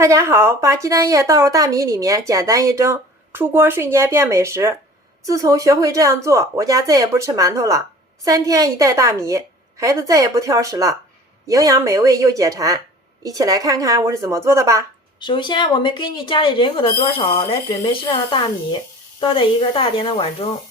大家好，把鸡蛋液倒入大米里面，简单一蒸，出锅瞬间变美食。自从学会这样做，我家再也不吃馒头了。3天1袋大米，孩子再也不挑食了，营养美味又解馋。一起来看看我是怎么做的吧。首先，我们根据家里人口的多少来准备适量的大米，倒在一个大点的碗中，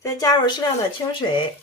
再加入适量的清水，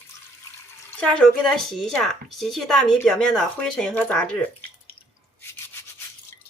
下手给它洗一下，洗去大米表面的灰尘和杂质。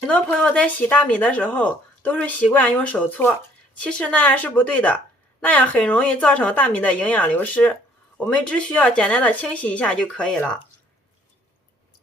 很多朋友在洗大米的时候都是习惯用手搓，其实那样是不对的，那样很容易造成大米的营养流失。我们只需要简单的清洗一下就可以了。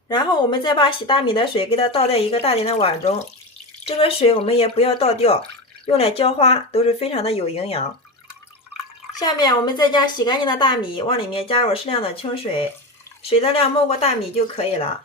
然后我们再把洗大米的水给它倒在一个大点的碗中，这个水我们也不要倒掉，用来浇花都是非常的有营养。下面我们再将洗干净的大米往里面加入适量的清水，水的量没过大米就可以了。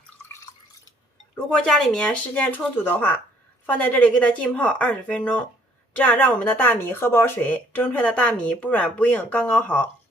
如果家里面时间充足的话，放在这里给它浸泡20分钟，这样让我们的大米喝饱水，蒸出来的大米不软不硬，刚刚好。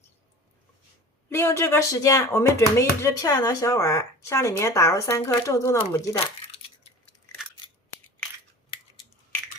利用这个时间，我们准备一只漂亮的小碗，向里面打入3颗正宗的母鸡蛋，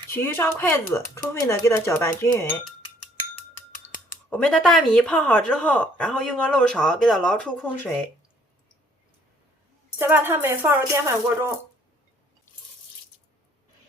取一双筷子，充分的给它搅拌均匀。我们的大米泡好之后，然后用个漏勺给它捞出空水，再把它们放入电饭锅中。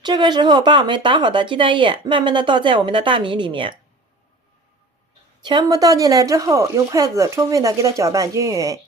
这个时候，把我们打好的鸡蛋液慢慢的倒在我们的大米里面，全部倒进来之后，用筷子充分的给它搅拌均匀，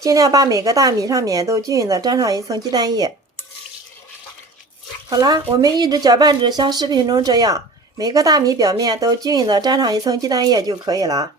尽量把每个大米上面都均匀的沾上一层鸡蛋液。好了，我们一直搅拌至像视频中这样，每个大米表面都均匀的沾上一层鸡蛋液就可以了。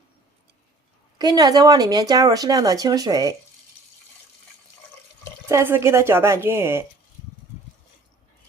跟着再往里面加入适量的清水，再次给它搅拌均匀，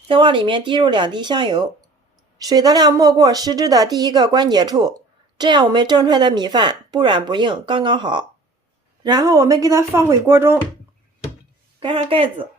再往里面滴入2滴香油，水的量没过食指的第1个关节处，这样我们蒸出来的米饭不软不硬，刚刚好。然后我们给它放回锅中，盖上盖子，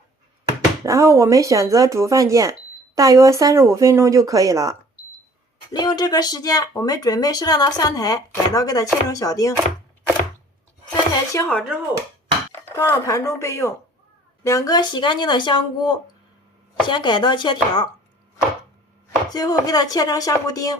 然后我们选择煮饭键，大约35分钟就可以了。利用这个时间，我们准备适量的蒜苔，改刀给它切成小丁。蒜苔切好之后，装入盘中备用。2个洗干净的香菇，先改刀切条，最后给它切成香菇丁。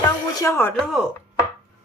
香菇切好之后，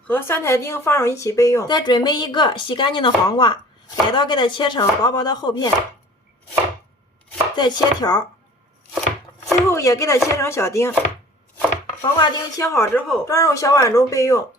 和蒜苔丁放入一起备用。再准备1个洗干净的黄瓜，改刀给它切成薄薄的厚片，再切条，最后也给它切成小丁。黄瓜丁切好之后，装入小碗中备用。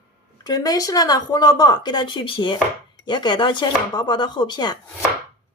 准备适量的胡萝卜，给它去皮，也改刀切成薄薄的厚片。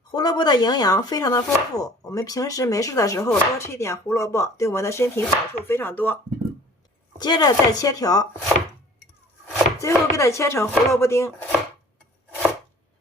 胡萝卜的营养非常的丰富，我们平时没事的时候多吃一点胡萝卜，对我们的身体好处非常多。接着再切条，最后给它切成胡萝卜丁。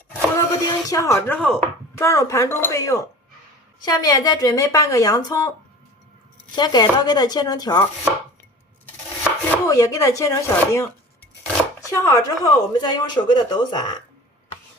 胡萝卜丁切好之后，装入盘中备用。下面再准备半个洋葱，先改刀给它切成条，最后也给它切成小丁。切好之后，我们再用手给它抖散，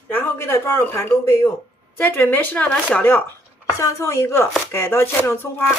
然后给它装入盘中备用。再准备适量的小料，香葱1个，改刀切成葱花，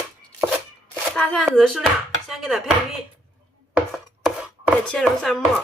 大蒜子适量，先给它拍匀，再切成蒜末，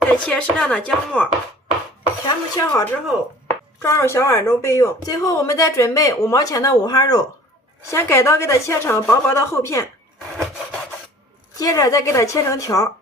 再切适量的姜末，全部切好之后，装入小碗中备用。最后我们再准备5毛钱的五花肉，先改刀给它切成薄薄的厚片，接着再给它切成条，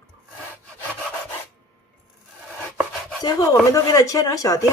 最后我们都给它切成小丁，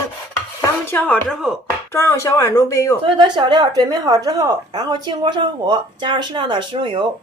全部切好之后，装入小碗中备用。所有的小料准备好之后，然后进锅上火，加入适量的食用油，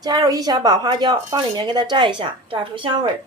加入1小把花椒，放里面给它炸一下，炸出香味。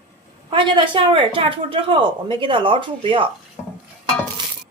花椒的香味炸出之后，我们给它捞出不要。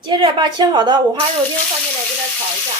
接着把切好的五花肉丁放进来，给它炒一下，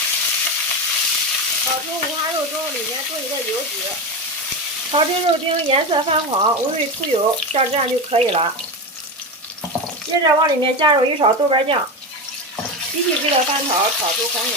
炒出五花肉中里面多余的油脂，炒至肉丁颜色泛黄，微微出油，像这样就可以了。接着往里面加入1勺豆瓣酱，继续给它翻炒，炒出红油。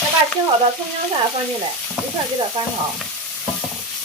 再把切好的葱姜蒜放进来，一块给它翻炒。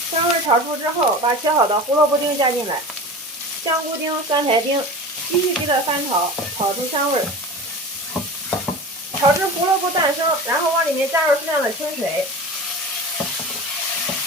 香味炒出之后，把切好的胡萝卜丁加进来，香菇丁、蒜苔丁，继续给它翻炒，炒出香味。炒至胡萝卜淡生，然后往里面加入适量的清水，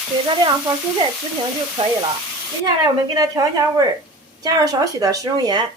水的量和蔬菜持平就可以了。接下来我们给它调一下味儿，加入少许的食用盐，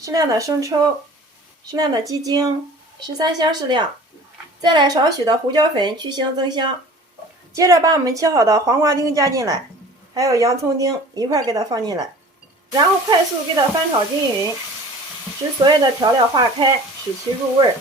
适量的生抽，适量的鸡精，13香适量，再来少许的胡椒粉去腥增香。接着把我们切好的黄瓜丁加进来，还有洋葱丁一块给它放进来，然后快速给它翻炒均匀，使所有的调料化开，使其入味。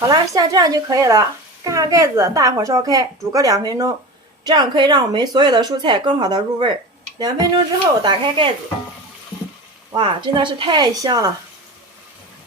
好了，像这样就可以了。盖上盖子，大火烧开，煮个2分钟，这样可以让我们所有的蔬菜更好的入味。2分钟之后打开盖子，哇，真的是太香了。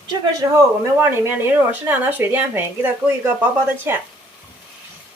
这个时候我们往里面淋入适量的水淀粉，给它勾一个薄薄的芡，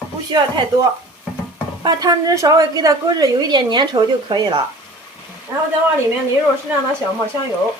不需要太多，把汤汁稍微给它勾至有一点粘稠就可以了。然后再往里面淋入适量的小磨香油，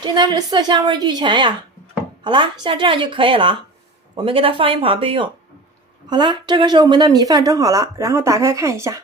真的是色香味俱全呀。好啦，像这样就可以了，我们给它放一旁备用。好啦，这个时候我们的米饭蒸好了，然后打开看一下，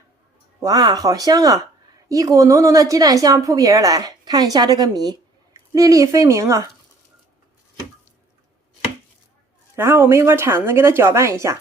哇，好香啊，一股浓浓的鸡蛋香扑鼻而来。看一下这个米，粒粒分明啊。然后我们用个铲子给它搅拌一下，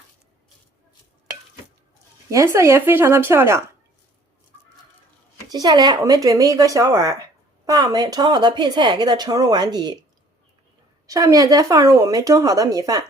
颜色也非常的漂亮。接下来我们准备一个小碗，把我们炒好的配菜给它盛入碗底，上面再放入我们蒸好的米饭，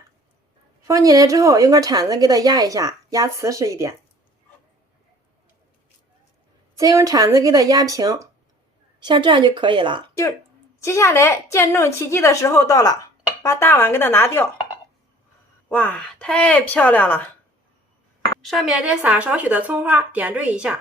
放进来之后用个铲子给它压一下，压瓷实一点，再用铲子给它压平，像这样就可以了。接下来见证奇迹的时候到了，把大碗给它拿掉，哇，太漂亮了！上面再撒少许的葱花，点缀一下。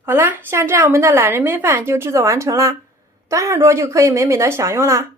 好啦，像这样我们的懒人焖饭就制作完成了，端上桌就可以美美的享用啦。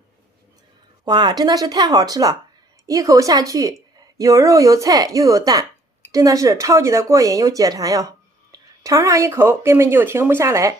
哇，真的是太好吃了，一口下去有肉有菜又有蛋，真的是超级的过瘾又解馋哟，尝上一口根本就停不下来。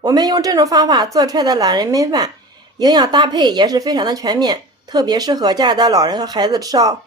我们用这种方法做出来的懒人焖饭，营养搭配也是非常的全面，特别适合家里的老人和孩子吃哦。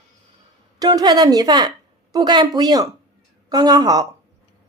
蒸出来的米饭不干不硬，刚刚好。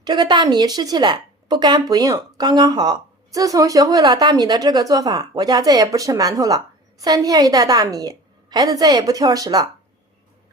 这个大米吃起来不干不硬，刚刚好。自从学会了大米的这个做法，我家再也不吃馒头了，3天一袋大米，孩子再也不挑食了。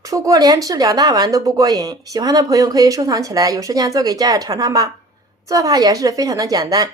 出锅连吃2大碗都不过瘾，喜欢的朋友可以收藏起来，有时间做给家人尝尝吧。做法也是非常的简单。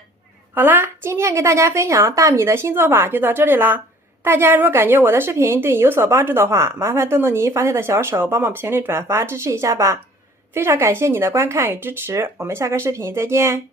好啦，今天给大家分享大米的新做法就到这里啦。大家如果感觉我的视频对你有所帮助的话，麻烦动动你发财的小手，帮忙评论转发支持一下吧。非常感谢你的观看与支持，我们下个视频再见。